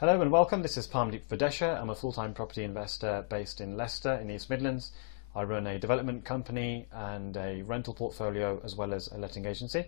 Hello and welcome. This is Parmdeep Verdesha. I'm a full-time property investor based in Leicester in the East Midlands. I run a development company and a rental portfolio as well as a letting agency.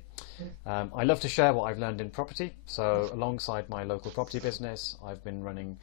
I love to share what I've learned in property. So alongside my local property business, I've been running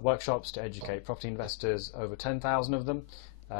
workshops to educate property investors, over 10,000 of them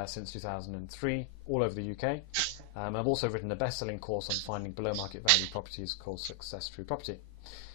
since 2003, all over the UK. I've also written a best-selling course on finding below-market value properties called Success Through Property.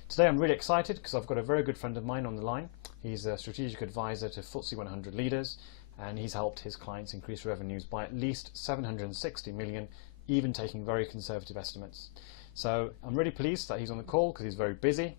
Today I'm really excited because I've got a very good friend of mine on the line. He's a strategic advisor to FTSE 100 leaders, and he's helped his clients increase revenues by at least 760 million, even taking very conservative estimates. So I'm really pleased that he's on the call because he's very busy.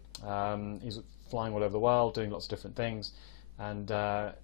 He's flying all over the world, doing lots of different things, and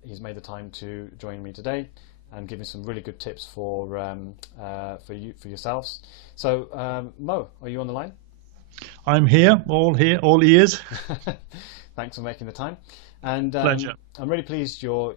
he's made the time to join me today and give me some really good tips for yourselves. So Mo, are you on the line? I'm here, all ears. Thanks for making the time. And Pleasure. I'm really pleased you're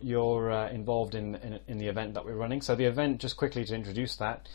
involved in the event that we're running. So the event, just quickly to introduce that,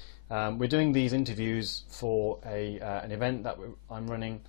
we're doing these interviews for an event that I'm running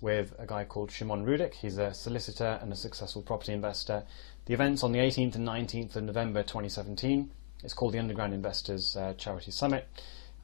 with a guy called Shimon Rudik. He's a solicitor and a successful property investor. The event's on the 18th and 19th of November 2017. It's called the Underground Investors Charity Summit.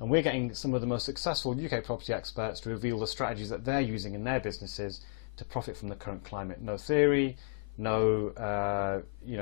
And we're getting some of the most successful UK property experts to reveal the strategies that they're using in their businesses to profit from the current climate. No theory, no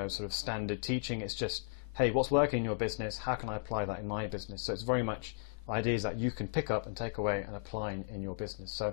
sort of standard teaching. It's just, hey, what's working in your business? How can I apply that in my business? So it's very much ideas that you can pick up and take away and apply in your business. So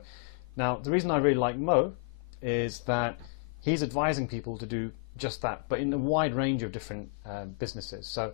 now the reason I really like Mo is that he's advising people to do just that, but in a wide range of different businesses. So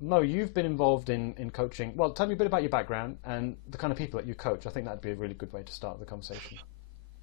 Mo, you've been involved in coaching. Well, tell me a bit about your background and the kind of people that you coach. I think that'd be a really good way to start the conversation.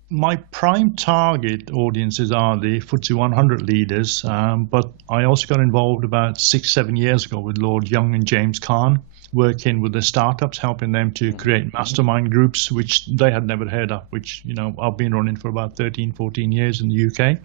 My prime target audiences are the FTSE 100 leaders, but I also got involved about 6-7 years ago with Lord Young and James Kahn, working with the startups, helping them to create mastermind groups, which they had never heard of, which I've been running for about 13-14 years in the UK.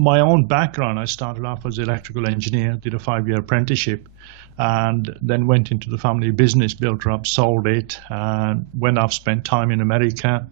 My own background, I started off as an electrical engineer, did a 5-year apprenticeship, and then went into the family business, built it up, sold it, went off, spent time in America,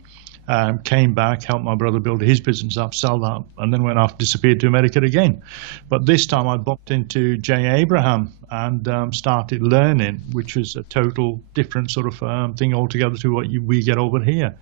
came back, helped my brother build his business up, sell that, and then went off, disappeared to America again. But this time I bumped into Jay Abraham and started learning, which was a total different sort of thing altogether to what we get over here.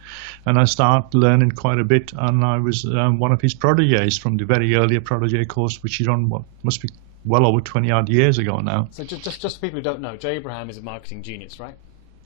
And I started learning quite a bit, and I was one of his proteges from the very early protege course, which he done, must be well over 20 odd years ago now. So just for people who don't know, Jay Abraham is a marketing genius, right?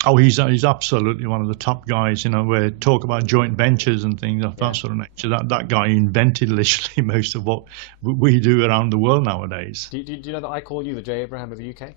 Oh, he's absolutely one of the top guys, where talk about joint ventures and things of that sort of nature. That guy invented literally most of what we do around the world nowadays. Do you know that I call you the Jay Abraham of the UK?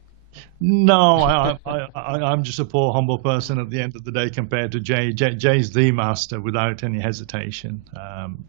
No, I'm just a poor, humble person at the end of the day compared to Jay. Jay's the master without any hesitation.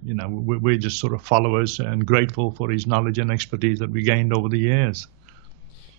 We're just sort of followers and grateful for his knowledge and expertise that we gained over the years.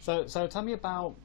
So tell me about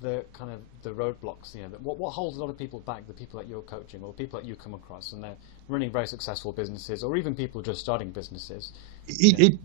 the kind of the roadblocks. What holds a lot of people back? The people that you're coaching, or people that you come across, and they're running very successful businesses, or even people just starting businesses. The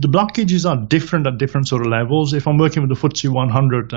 blockages are different at different sort of levels. If I'm working with the FTSE 100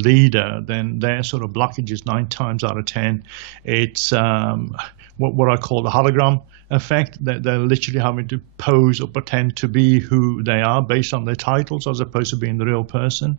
leader, then their sort of blockages 9 times out of 10, it's what I call the hologram effect, that they're literally having to pose or pretend to be who they are based on their titles as opposed to being the real person,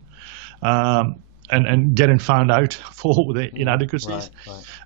and getting found out for their inadequacies.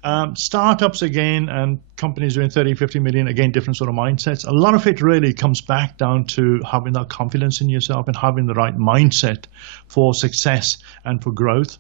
Right. Startups again, and companies doing 30-50 million, again, different sort of mindsets. A lot of it really comes back down to having that confidence in yourself and having the right mindset for success and for growth.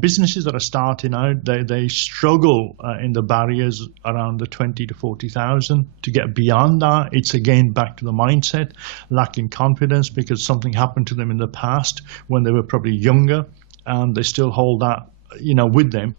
Businesses that are starting out, they struggle in the barriers around the 20 to 40,000. To get beyond that, it's again back to the mindset, lacking confidence because something happened to them in the past when they were probably younger, and they still hold that with them,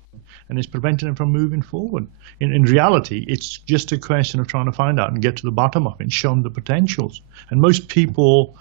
and it's preventing them from moving forward. In reality, it's just a question of trying to find out and get to the bottom of it and show them the potentials. And most people,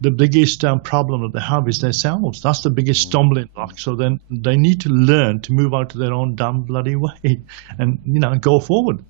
the biggest problem that they have is themselves. That's the biggest stumbling block. So then they need to learn to move out of their own damn bloody way and go forward.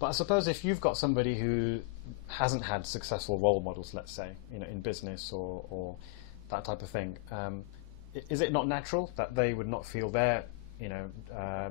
But I suppose if you've got somebody who hasn't had successful role models, let's say, in business or that type of thing, is it not natural that they would not feel they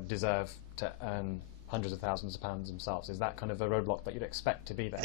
deserve to earn hundreds of thousands of pounds themselves? Is that kind of a roadblock that you'd expect to be there?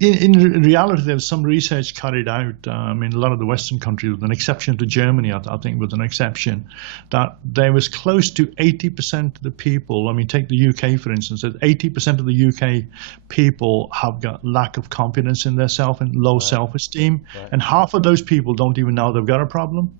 In reality, there was some research carried out in a lot of the Western countries, with an exception to Germany, I think, with an exception, that there was close to 80% of the people, I mean, take the UK, for instance, that 80% of the UK people have got lack of confidence in their self and low self-esteem. Right. And half of those people don't even know they've got a problem.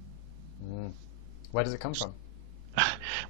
Where does it come from?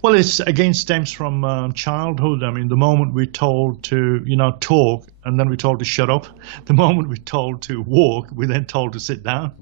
Well, it's again stems from childhood. I mean, the moment we're told to, talk, and then we're told to shut up. The moment we're told to walk, we're then told to sit down.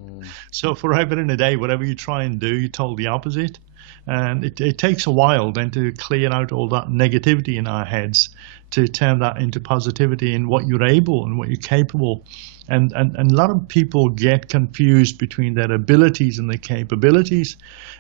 So forever in a day, whatever you try and do, you're told the opposite. And it takes a while then to clear out all that negativity in our heads, to turn that into positivity in what you're able and what you're capable. And a lot of people get confused between their abilities and their capabilities.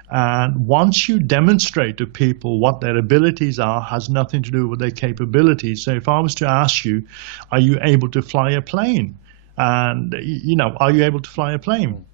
And once you demonstrate to people what their abilities are, has nothing to do with their capabilities. So if I was to ask you, are you able to fly a plane? And, are you able to fly a plane?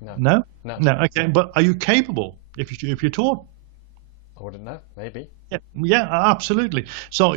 No? Okay, but are you capable if you're taught? I wouldn't know, maybe. Yeah, absolutely. So,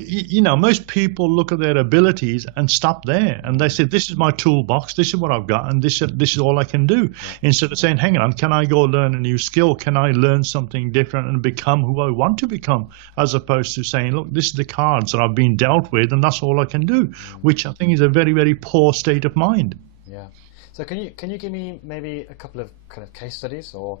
most people look at their abilities and stop there. And they say, this is my toolbox, this is what I've got, and this is all I can do. Yeah. Instead of saying, hang on, can I go learn a new skill? Can I learn something different and become who I want to become? As opposed to saying, look, this is the cards that I've been dealt with, and that's all I can do, which I think is a very, very poor state of mind. Yeah. So can you give me maybe a couple of kind of case studies or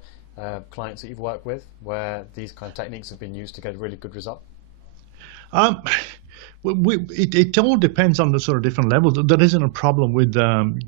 clients that you've worked with where these kind of techniques have been used to get a really good result? It all depends on the sort of different levels. There isn't a problem with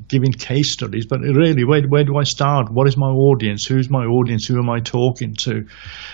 giving case studies, but really, where do I start? What is my audience? Who's my audience? Who am I talking to?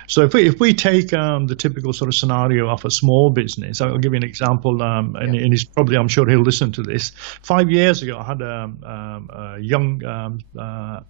So if we take the typical sort of scenario of a small business, I'll give you an example, and he's probably, I'm sure he'll listen to this. 5 years ago, I had a young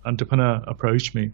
entrepreneur approach me,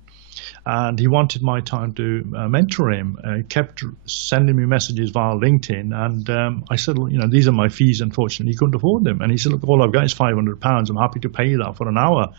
and he wanted my time to mentor him. He kept sending me messages via LinkedIn, and I said, well, these are my fees. Unfortunately, he couldn't afford them. And he said, look, all I've got is £500. I'm happy to pay you that for an hour.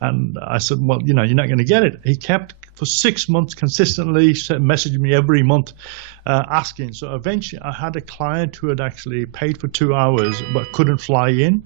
And I said, well, you're not going to get it. He kept for 6 months consistently messaging me every month asking. So eventually I had a client who had actually paid for 2 hours but couldn't fly in.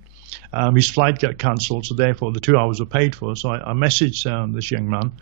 His flight got cancelled, so therefore the 2 hours were paid for. So I messaged this young man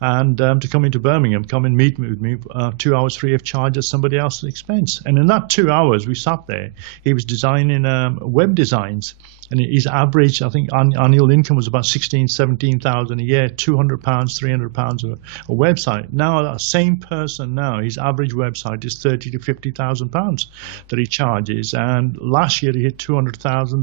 and to come into Birmingham, come and meet with me 2 hours free of charge at somebody else's expense. And in that 2 hours we sat there, he was designing web designs. And his average, I think, annual income was about 17,000 a year, £200, £300 a website. Now, that same person now, his average website is £30,000 to £50,000 that he charges. And last year he hit 200,000.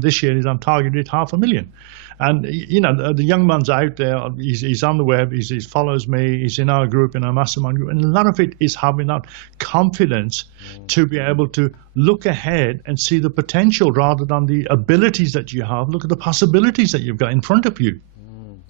This year he's on target to hit 500,000. And, the young man's out there, he's on the web, he follows me, he's in our group, in our mastermind group, and a lot of it is having that confidence to be able to look ahead and see the potential rather than the abilities that you have. Look at the possibilities that you've got in front of you.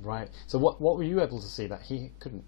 Right. So what were you able to see that he couldn't?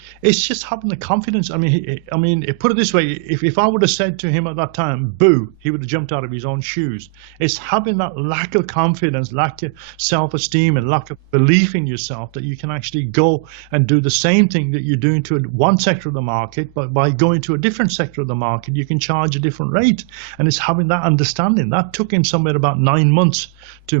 It's just having the confidence. I mean, put it this way: if I would have said to him at that time, "Boo," he would have jumped out of his own shoes. It's having that lack of confidence, lack of self-esteem, and lack of belief in yourself that you can actually go and do the same thing that you're doing to one sector of the market, but by going to a different sector of the market, you can charge a different rate. And it's having that understanding. That took him somewhere about 9 months to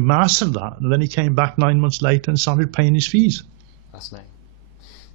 master that, and then he came back 9 months later and started paying his fees. Fascinating.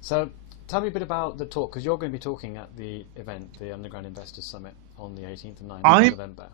So, tell me a bit about the talk, because you're going to be talking at the event, the Underground Investors Summit, on the 18th and 19th of November.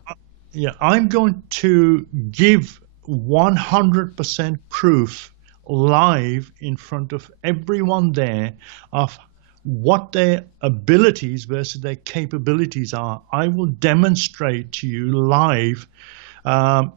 I'm going to give 100% proof live in front of everyone there of what their abilities versus their capabilities are. I will demonstrate to you live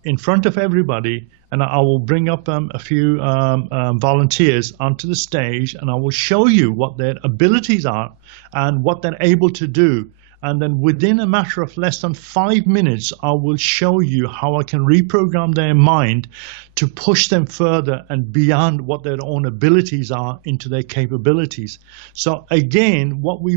in front of everybody, and I will bring up a few volunteers onto the stage, and I will show you what their abilities are and what they're able to do. And then within a matter of less than 5 minutes, I will show you how I can reprogram their mind to push them further and beyond what their own abilities are into their capabilities. So again, what we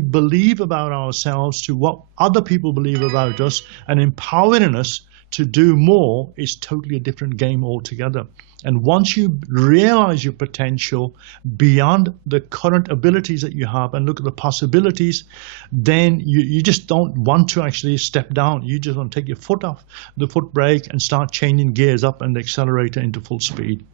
believe about ourselves to what other people believe about us, and empowering us to do more is totally a different game altogether. And once you realize your potential beyond the current abilities that you have and look at the possibilities, then you just don't want to actually step down. You just want to take your foot off the foot brake and start changing gears up and the accelerator into full speed.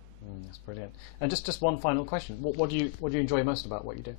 That's brilliant. And just one final question. What do you enjoy most about what you do?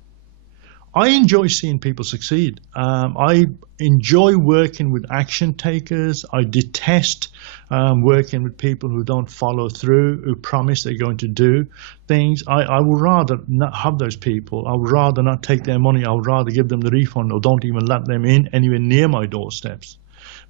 I enjoy seeing people succeed. I enjoy working with action takers. I detest working with people who don't follow through, who promise they're going to do things. I would rather not have those people. I would rather not take their money. I would rather give them the refund or don't even let them in anywhere near my doorsteps.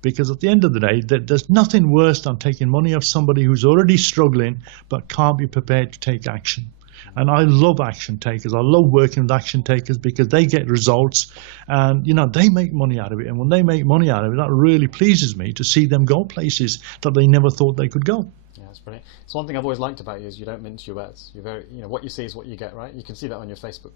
Because at the end of the day, there's nothing worse than taking money off somebody who's already struggling but can't be prepared to take action. And I love action takers. I love working with action takers because they get results and, they make money out of it. And when they make money out of it, that really pleases me to see them go places that they never thought they could go. Yeah, that's brilliant. So one thing I've always liked about you is you don't mince your words. You're very, what you see is what you get, right? You can see that on your Facebook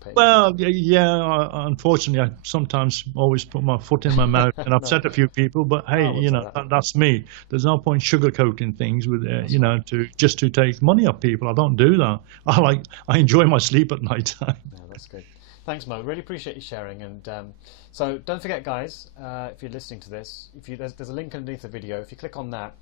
page. Well, yeah, unfortunately, I sometimes always put my foot in my mouth and upset a few people. But hey, that's me. There's no point sugarcoating things with, to take money off people. I don't do that. I enjoy my sleep at night time. Yeah, that's good. Thanks, Mo. Really appreciate you sharing. And so don't forget, guys, if you're listening to this, there's a link underneath the video. If you click on that,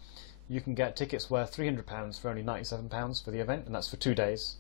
you can get tickets worth £300 for only £97 for the event, and that's for 2 days.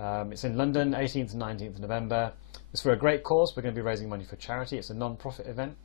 It's in London, 18th and 19th of November. It's for a great cause. We're going to be raising money for charity. It's a non-profit event,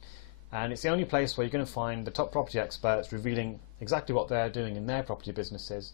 and it's the only place where you're going to find the top property experts revealing exactly what they're doing in their property businesses,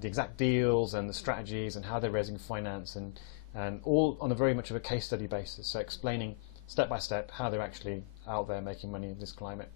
the exact deals and the strategies and how they're raising finance, and all on a very much of a case study basis, so explaining step by step how they're actually out there making money in this climate.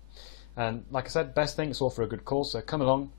And like I said, best thing, it's all for a good cause, so come along,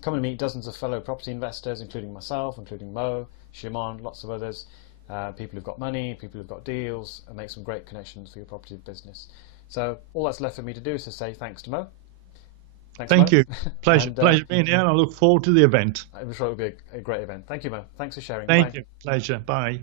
come and meet dozens of fellow property investors, including myself, including Mo, Shimon, lots of others, people who've got money, people who've got deals, and make some great connections for your property business. So all that's left for me to do is to say thanks to Mo. Thank you. Pleasure being here, and I look forward to the event. I'm sure it'll be a great event. Thank you, Mo. Thanks for sharing. Thank Bye. you. Pleasure. Bye.